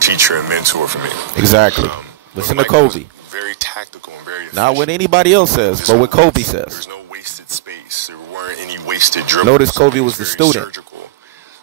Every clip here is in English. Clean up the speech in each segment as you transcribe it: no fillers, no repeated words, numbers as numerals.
teacher and mentor for me. Exactly. Listen to Kobe. Very tactical and very efficient. Not what anybody else says, but what Kobe says. There's no wasted space. There weren't any wasted dribbles. Notice Kobe was the student.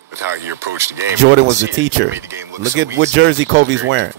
With how he approached the game. Jordan was the teacher. Look at what jersey Kobe's wearing.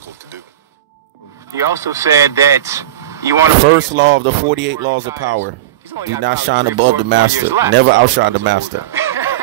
He also said that you want to. First law of the 48 laws of power. Do not shine above the master. Never outshine the master.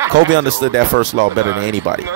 Kobe understood that first law better than anybody.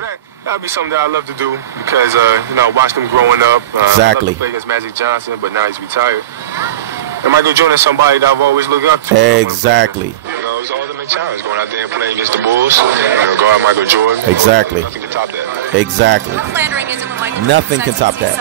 That'd be something that I love to do because, I watched him growing up. Exactly. I loved to play against Magic Johnson, but now he's retired. And Michael Jordan is somebody that I've always looked up to. Exactly. It's the ultimate challenge going out there and playing against the Bulls. Guard Michael Jordan. Exactly. Nothing can top that. Exactly. Nothing can top that.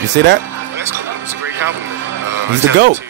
You see that? That's cool. It's a great compliment. He's the GOAT.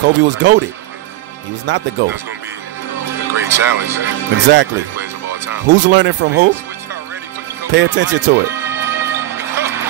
Kobe was GOATed. He was not the GOAT. That's going to be a great challenge. Exactly. Who's learning from who? Pay attention to it.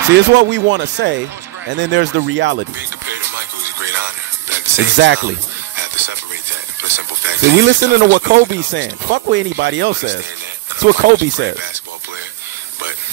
See, it's what we want to say, and then there's the reality. Being compared to Michael is a great honor. But at the same Exactly. time, I have to separate that for the simple fact See, we listening to what Kobe's saying. Fuck what anybody else says. That's what Kobe says.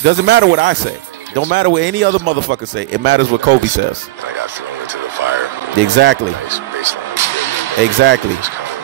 Doesn't matter what I say. Don't matter what any other motherfucker say. It matters what Kobe says. I got thrown into the fire. Exactly. Nice baseline. Exactly.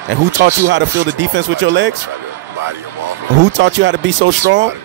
And who taught you how to feel the defense with your legs? Who taught you how to be so strong?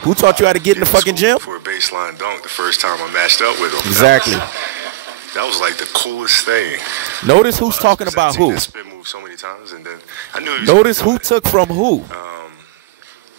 Who taught you how to get in the fucking gym? For a baseline dunk the first time I matched up with him. Exactly. That was like the coolest thing. Notice who's talking about who. Spin move so many times, and then I knew. Notice who took from who.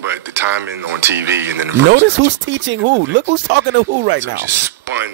But the timing on TV, and then the notice who's teaching who. Look who's talking to who right now. Just spun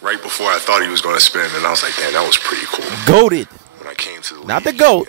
right before I thought he was going to spin, and I was like, "Damn, that was pretty cool." Goated. When I came to the not the GOAT.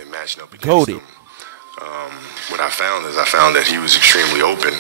Goated. What I found that he was extremely open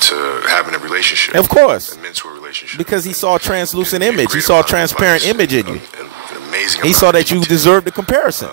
to having a relationship. Of course. A mentor relationship. Because he saw a translucent image. He saw a transparent image in you. An amazing. He saw that you deserved the comparison.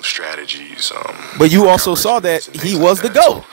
Strategies. But you also saw that he was the GOAT.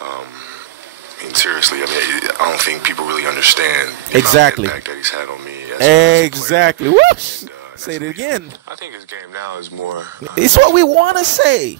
I mean, seriously, I don't think people really understand the impact that he's had on me. Exactly. Whoosh. Say it again. I think his game now is more. It's what we want to say.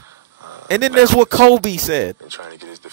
And then there's what Kobe said.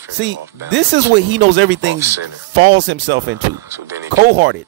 See, this is what he knows everything falls himself into. Cold-hearted,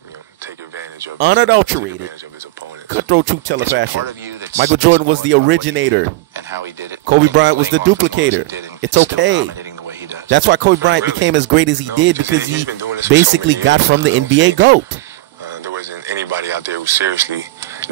unadulterated, cutthroat truth teller fashion. Michael Jordan was the originator. Kobe Bryant was the duplicator. It's okay. That's why Kobe Bryant became as great as he did, because he basically got from the NBA GOAT. There wasn't anybody out there who seriously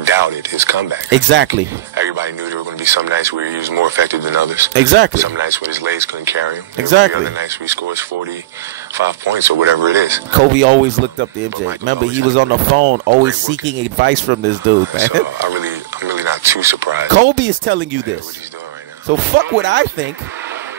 doubted his comeback. Exactly. Everybody knew there were going to be some nights where he was more effective than others. Exactly. Some nights when his legs couldn't carry him. Exactly. Other nights where he scores 45 points or whatever it is. Kobe always looked up to MJ. Remember, he was on the phone always seeking advice from this dude, man. So I'm really not too surprised. Kobe is telling you this. What he's doing right now. So fuck what I think.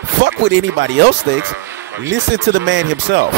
Fuck what anybody else thinks. Listen to the man himself.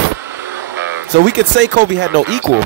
So we could say Kobe had no equal,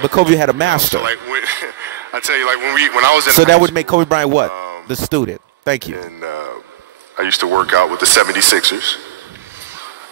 but Kobe had a master. So I tell you, like when I was in so that would make Kobe Bryant what? The student. Thank you. And I used to work out with the 76ers.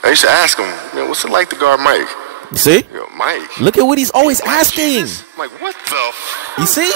I used to ask him, man, what's it like to guard Mike? You see? Yo, Mike. Look at what he's always asking. I'm like, what the? You see?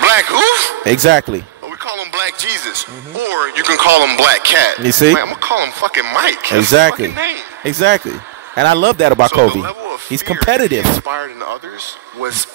Black who? Exactly. We call him Black Jesus, or you can call him Black Cat. You see? Like, I'm gonna call him fucking Mike. Exactly. That's his fucking name. Exactly. And I love that about Kobe. He's competitive. Inspired in others was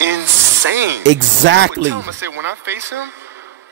insane. Exactly. I said, when I face him,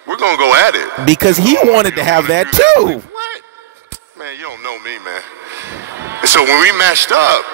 we're gonna go at it. Because he wanted to have that too. Like, what? Man, you don't know me, man. And so when we matched up,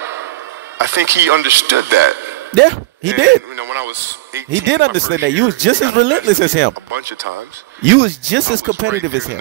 I think he understood that. Yeah, he did. You know, when I was 18, he did understand that. You was just as relentless as him. A bunch of times. You was just as competitive as him.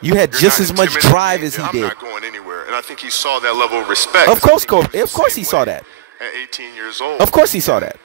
You had just as much drive as he did. I'm not going anywhere, and I think he saw that level of respect. Of course, Kobe. Of course, he saw that. At 18 years old. Of course, he saw that.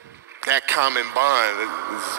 That common bond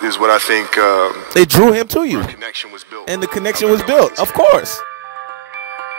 is what I think. It drew him to you. The connection was built. And the connection was built. Of course.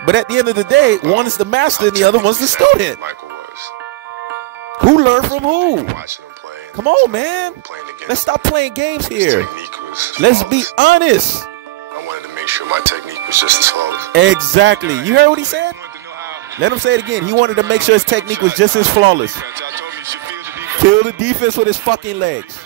But at the end of the day, one is the master and the other one's the student. Michael was. Who learned from who? Watching him play. Come on, man. Let's stop playing games here. Let's be honest. I wanted to make sure my technique was just as flawless. Exactly. You heard what he said? Let him say it again. He wanted to make sure his technique was just as flawless. Kill the defense with his fucking legs.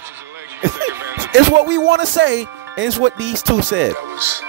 It's what we want to say, and it's what these two said. That was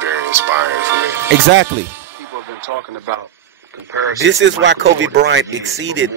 very inspiring for me. Exactly. People have been talking about This is why Kobe Bryant succeeded.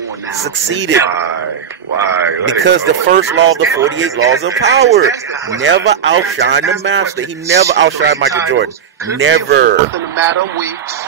Why? Because the first law of the 48 laws of power. Never outshine the master. He never outshined Michael Jordan. Never. Within a matter of weeks.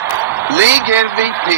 League MVP.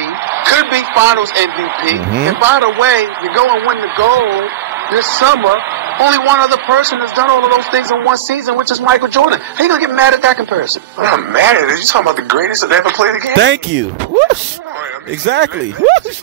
Could be finals MVP. And by the way, you go and win the gold this summer. Only one other person has done all of those things in one season, which is Michael Jordan. How you going to get mad at that comparison? I'm not mad at it. You're talking about the greatest that ever played the game. Thank you. Whoosh. Exactly. Whoosh.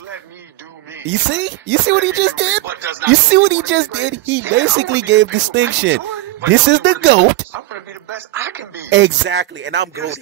You see? You see what he just did? You see what he just did? He basically gave distinction. This is the GOAT. I'm going to be the best I can be. Exactly. And I'm GOAT.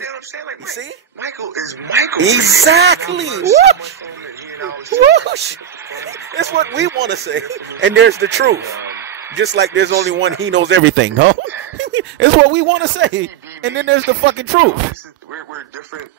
You see? Michael is Michael. Exactly. Whoosh. Whoosh. That's what we want to say. And there's the truth. Just like there's only one He Knows Everything, no? It's what we want to say. And then there's the fucking truth. We're different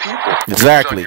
people. Exactly.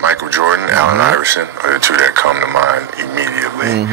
Michael Jordan, Allen Iverson are the two that come to mind immediately.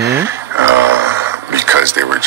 Because they were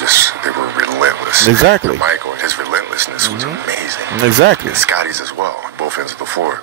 relentless. Exactly. Michael, his relentlessness was amazing. Exactly. And Scotty's as well, both ends of the floor.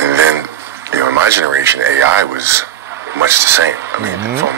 And then, in my generation, AI was much the same. I mean, from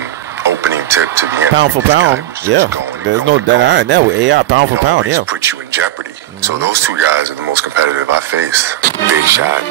opening tip to the end. Pound for pound, yeah. There's no denying that with AI, pound for pound, yeah. Put you in jeopardy. So those two guys are the most competitive I faced. Big shot.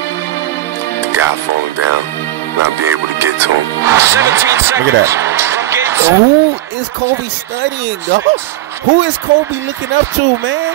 The guy falling down, not be able to get to him. 17 seconds. Look at that. Who is Kobe studying, though? Who is Kobe looking up to, man?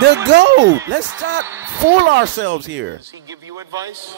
The GOAT. Let's not fool ourselves here. Does he give you advice?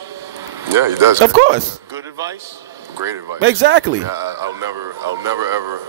Yeah, he does. Of course. Good advice? Great advice. Exactly. Yeah, I'll never ever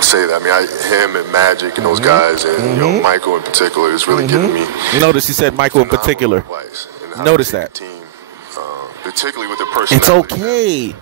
say that. I mean, him and Magic and those guys, and Michael in particular, is really giving me. Notice he said Michael in particular. Notice that. Team, particularly with the personality. It's okay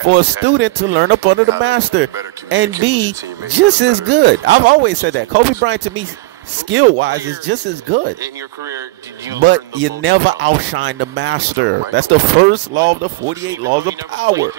for a student to learn up under the master and be just as good. I've always said that. Kobe Bryant, to me, skill-wise, is just as good. In your career, did you but you never outshine the master. That's the first law of the 48 laws of power.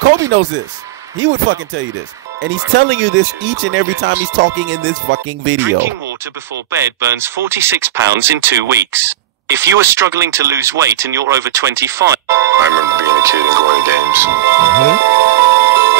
Kobe knows this. He would fucking tell you this. And he's telling you this each and every time he's talking in this fucking video. Drinking water before bed burns 46 pounds in 2 weeks. If you are struggling to lose weight and you're over 25. I remember being a kid and going to games,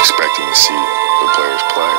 expecting to see the players play.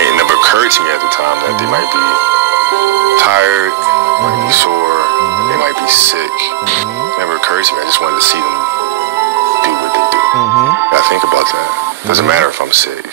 It never occurred to me at the time that they might be tired, might be sore, they might be sick. It never occurred to me. I just wanted to see them do what they do. I think about that. Doesn't matter if I'm sick.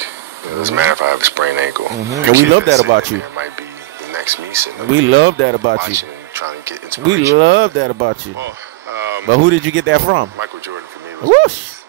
It doesn't matter if I have a sprained ankle. And we love that about you. It might be the next me sitting there. We love that about you. Trying to get inspiration. We love that about you. But who did you get that from? Michael Jordan for me was Whoosh.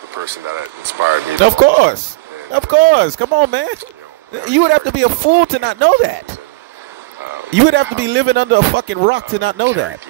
The person that inspired me. Of course. Of course. Come on, man. You would have to be a fool to not know that. You would have to be living under a fucking rock to not know that.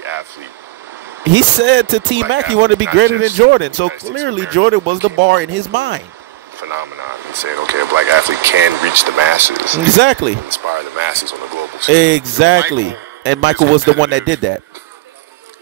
He said to T-Mac he wanted to be greater than Jordan. So clearly Jordan was the bar in his mind. Phenomenon and saying, okay, a black athlete can reach the masses. Exactly. Inspire the masses on the global stage. Exactly. And Michael was the one that did that.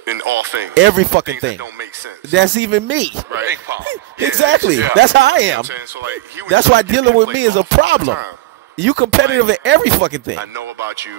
In all things. Every fucking thing. That don't make sense. That's even me. Right. Exactly. That's how I am. That's why dealing with me is a problem. You competitive at every fucking thing. I know about you.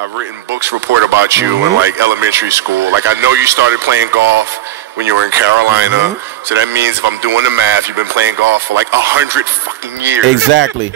I've written books report about you in like elementary school. Like I know you started playing golf when you were in Carolina. So that means if I'm doing the math, you've been playing golf for like 100 fucking years. Exactly.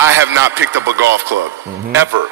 I have not picked up a golf club. Ever.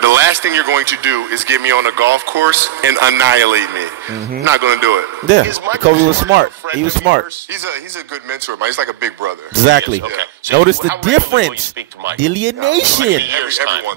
The last thing you're going to do is get me on a golf course and annihilate me. Not going to do it. Yeah. Kobe was smart. He was smart. He's a good mentor, man. He's like a big brother. Exactly. Okay. So notice the difference. Delineation.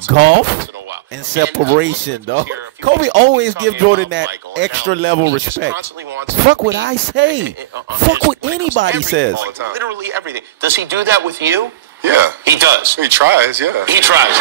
Golf and separation, dog. Kobe always give Jordan that extra level respect. Fuck what I say. Fuck what anybody says. Literally everything. Does he do that with you? Yeah. He does. He tries, yeah. He tries.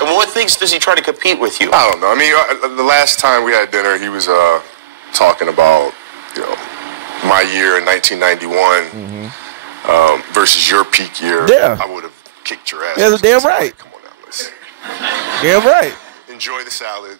And what things does he try to compete with you? I don't know. I mean, the last time we had dinner, he was talking about, my year in 1991 versus your peak year. Yeah. I would have kicked your ass. Yeah, damn right. Come on now, listen. Damn right. Enjoy the salad.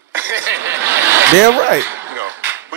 Damn right.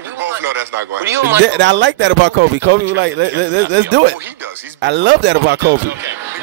But you both know that's not going to happen. I like that about Kobe. Kobe was like, let's do it. He does. I love that about Kobe.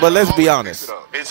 But let's be honest.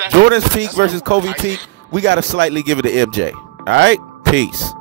Jordan's peak versus Kobe peak, we got to slightly give it to MJ. All right? Peace.